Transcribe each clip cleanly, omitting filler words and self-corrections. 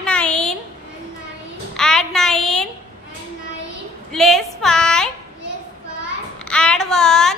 Add 9. Add 9. Less 5. Add 1.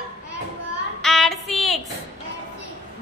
Add 6.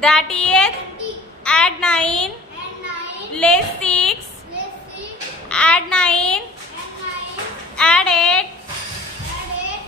That is add 9. Less 6. Add 9. Add 8.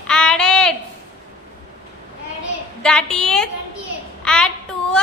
Add 8. That is add 2.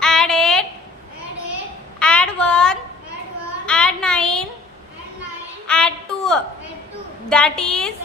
Add 8. Add 1. Add 9. Add 2. That is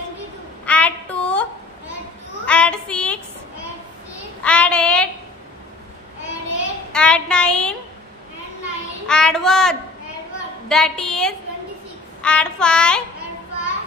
add 2. Add 6. Add 8. Add 9. Add 1. That is add 5.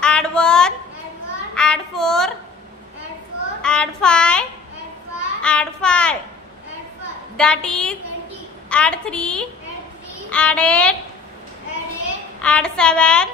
Add 1. Add 4. Add 5. Add 5. That is add 3. Add 8. Add 7.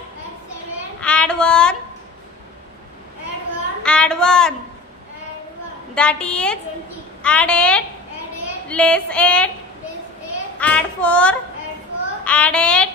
Add 1. Add 1. That is add 8. Less 8. Add 4. Add 8.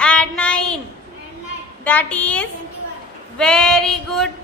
Add 9. That is very good.